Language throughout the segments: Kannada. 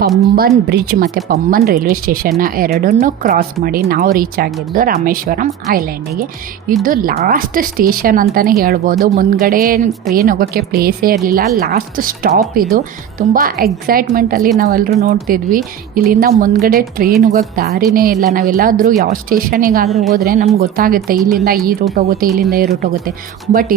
ಪಂಬನ್ ಬ್ರಿಡ್ಜ್ ಮತ್ತು ಪಂಬನ್ ರೈಲ್ವೆ ಸ್ಟೇಷನ್ನ ಎರಡನ್ನೂ ಕ್ರಾಸ್ ಮಾಡಿ ನಾವು ರೀಚ್ ಆಗಿದ್ದು ರಾಮೇಶ್ವರಂ ಐಲ್ಯಾಂಡಿಗೆ. ಇದು ಲಾಸ್ಟ್ ಸ್ಟೇಷನ್ ಅಂತಲೇ ಹೇಳ್ಬೋದು. ಮುಂದ್ಗಡೆ ಟ್ರೈನ್ ಹೋಗೋಕ್ಕೆ ಪ್ಲೇಸೇ ಇರಲಿಲ್ಲ. ಲಾಸ್ಟ್ ಸ್ಟಾಪ್ ಇದು. ತುಂಬ ಎಕ್ಸೈಟ್ಮೆಂಟಲ್ಲಿ ನಾವೆಲ್ಲರೂ ನೋಡ್ತಿದ್ವಿ. ಇಲ್ಲಿಂದ ಮುಂದ್ಗಡೆ ಟ್ರೈನ್ ಹೋಗೋಕ್ಕೆ ದಾರಿನೇ ಇಲ್ಲ. ನಾವೆಲ್ಲಾದರೂ ಯಾವ ಸ್ಟೇಷನಿಗಾದರೂ ಹೋದರೆ ನಮ್ಗೆ ಗೊತ್ತಾಗುತ್ತೆ ಇಲ್ಲಿಂದ ಈ ರೂಟ್ ಹೋಗುತ್ತೆ, ಇಲ್ಲಿಂದ ಈ ರೂಟ್ ಹೋಗುತ್ತೆ. ಬಟ್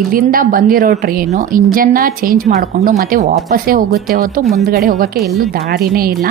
ಇಲ್ಲಿಂದ ಬಂದಿರೋ ಟ್ರೈನು ಇಂಜನ್ನ ಚೇಂಜ್ ಮಾಡಿಕೊಂಡು ಮತ್ತೆ ವಾಪಸ್ಸೇ ಹೋಗುತ್ತೆ ಹೊತ್ತು ಮುಂದ್ಗಡೆ ಹೋಗೋಕ್ಕೆ ಎಲ್ಲೂ ದಾರಿನೇ ಇಲ್ಲ.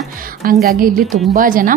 ಹಂಗಾಗಿ ಇಲ್ಲಿ ತುಂಬ ಜನ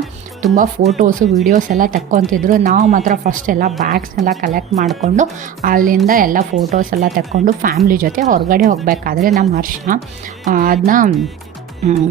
ತುಂಬ ಫೋಟೋಸು ವೀಡಿಯೋಸ್ ಎಲ್ಲ ತಕ್ಕೊತಿದ್ರು. ನಾವು ಮಾತ್ರ ಫಸ್ಟ್ ಎಲ್ಲ ಬ್ಯಾಗ್ಸ್ನೆಲ್ಲ ಕಲೆಕ್ಟ್ ಮಾಡಿಕೊಂಡು ಅಲ್ಲಿಂದ ಎಲ್ಲ ಫೋಟೋಸ್ ಎಲ್ಲ ತಕ್ಕೊಂಡು ಫ್ಯಾಮ್ಲಿ ಜೊತೆ ಹೊರಗಡೆ ಹೋಗಬೇಕಾದ್ರೆ ನಮ್ಮ ಹರ್ಷ ಅದನ್ನ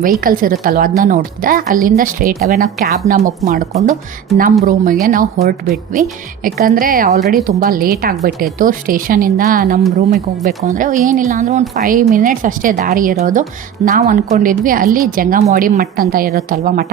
ವೆಹಿಕಲ್ಸ್ ಇರುತ್ತಲ್ವ ಅದನ್ನ ನೋಡ್ತಿದ್ದೆ. ಅಲ್ಲಿಂದ ಸ್ಟ್ರೇಟ್ ಅವೇ ನಾವು ಕ್ಯಾಬ್ನ ಬುಕ್ ಮಾಡಿಕೊಂಡು ನಮ್ಮ ರೂಮಿಗೆ ನಾವು ಹೊರಟ್ಬಿಟ್ವಿ. ಯಾಕಂದರೆ ಆಲ್ರೆಡಿ ತುಂಬ ಲೇಟ್ ಆಗಿಬಿಟ್ಟಿತ್ತು. ಸ್ಟೇಷನಿಂದ ನಮ್ಮ ರೂಮಿಗೆ ಹೋಗಬೇಕು ಅಂದರೆ ಏನಿಲ್ಲ ಅಂದರೆ ಒಂದು 5 ಮಿನಿಟ್ಸ್ ಅಷ್ಟೇ ದಾರಿ ಇರೋದು. ನಾವು ಅಂದ್ಕೊಂಡಿದ್ವಿ ಅಲ್ಲಿ ಜಂಗಮವಾಡಿ ಮಠ ಅಂತ ಇರುತ್ತಲ್ವ ಮಠ,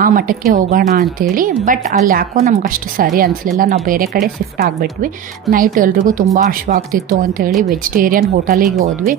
ಆ ಮಠಕ್ಕೆ ಹೋಗೋಣ ಅಂಥೇಳಿ. ಬಟ್ ಅಲ್ಲಿ ಯಾಕೋ ನಮ್ಗೆ ಅಷ್ಟು ಸರಿ ಅನಿಸ್ಲಿಲ್ಲ. ನಾವು ಬೇರೆ ಕಡೆ ಶಿಫ್ಟ್ ಆಗಿಬಿಟ್ವಿ. ನೈಟು ಎಲ್ರಿಗೂ ತುಂಬ ಹಶ್ವಾಗ್ತಿತ್ತು ಅಂಥೇಳಿ ವೆಜಿಟೇರಿಯನ್ ಹೋಟೆಲಿಗೆ ಹೋದ್ವಿ.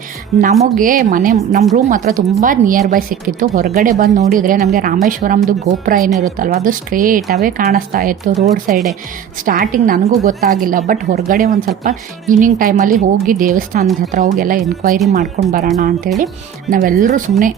ನಮಗೆ ನಮ್ಮ ರೂಮ್ ಹತ್ರ ತುಂಬ ನಿಯರ್ ಬೈ ಸಿಕ್ಕಿತ್ತು. ಹೊರಗಡೆ ಬಂದು ನೋಡಿದರೆ ನಮಗೆ ರಾಮೇಶ್ವರಂದು ಗೋಪುರ ಏನಿರುತ್ತಲ್ವ ಅದು ಸ್ಟ್ರೇಟ್ ಅವೇ ಕಾಣಿಸ್ತಾ ಇತ್ತು ರೋಡ್ ಸೈಡೆ. ಸ್ಟಾರ್ಟಿಂಗ್ ನನಗೂ ಗೊತ್ತಾಗಿಲ್ಲ. ಬಟ್ ಹೊರಗಡೆ ಒಂದು ಸ್ವಲ್ಪ ಈವ್ನಿಂಗ್ ಟೈಮಲ್ಲಿ ಹೋಗಿ ದೇವಸ್ಥಾನದ ಹತ್ರ ಹೋಗಿ ಎಲ್ಲ ಎನ್ಕ್ವೈರಿ ಮಾಡ್ಕೊಂಡು ಬರೋಣ ಅಂಥೇಳಿ ನಾವೆಲ್ಲರೂ ಸುಮ್ಮನೆ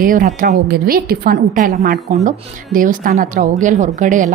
ದೇವ್ರ ಹತ್ರ ಹೋಗಿದ್ವಿ. ಟಿಫನ್ ಊಟ ಎಲ್ಲ ಮಾಡಿಕೊಂಡು ದೇವಸ್ಥಾನ ಹತ್ರ ಹೋಗಿ ಅಲ್ಲಿ ಹೊರಗಡೆ ಎಲ್ಲ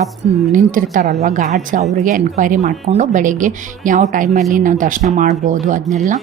ನಿಂತಿರ್ತಾರಲ್ವ ಗಾರ್ಡ್ಸ್, ಅವರಿಗೆ ಎನ್ಕ್ವೈರಿ ಮಾಡಿಕೊಂಡು ಬೆಳಗ್ಗೆ ಯಾವ ಟೈಮಲ್ಲಿ ನಾವು ದರ್ಶನ ಮಾಡ್ಬೋದು ಅದನ್ನೆಲ್ಲ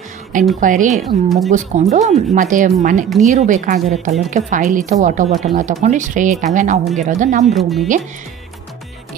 ಎನ್ಕ್ವೈರಿ ಮುಗಿಸ್ಕೊಂಡು ಮತ್ತು ಮನೆ ನೀರು ಬೇಕಾಗಿರುತ್ತಲ್ಲ ಅದಕ್ಕೆ 5 ಲೀಟರ್ ವಾಟರ್ ಬಾಟಲ್ನ ತೊಗೊಂಡು ಸ್ಟ್ರೇಟ್ ಅವೇ ನಾವು ಹೋಗಿರೋದು ನಮ್ಮ ರೂಮಿಗೆ.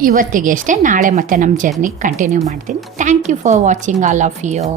ಇವತ್ತಿಗೆ ಅಷ್ಟೇ. ನಾಳೆ ಮತ್ತೆ ನಮ್ಮ ಜರ್ನಿ ಕಂಟಿನ್ಯೂ ಮಾಡ್ತೀನಿ. Thank you for watching all of you.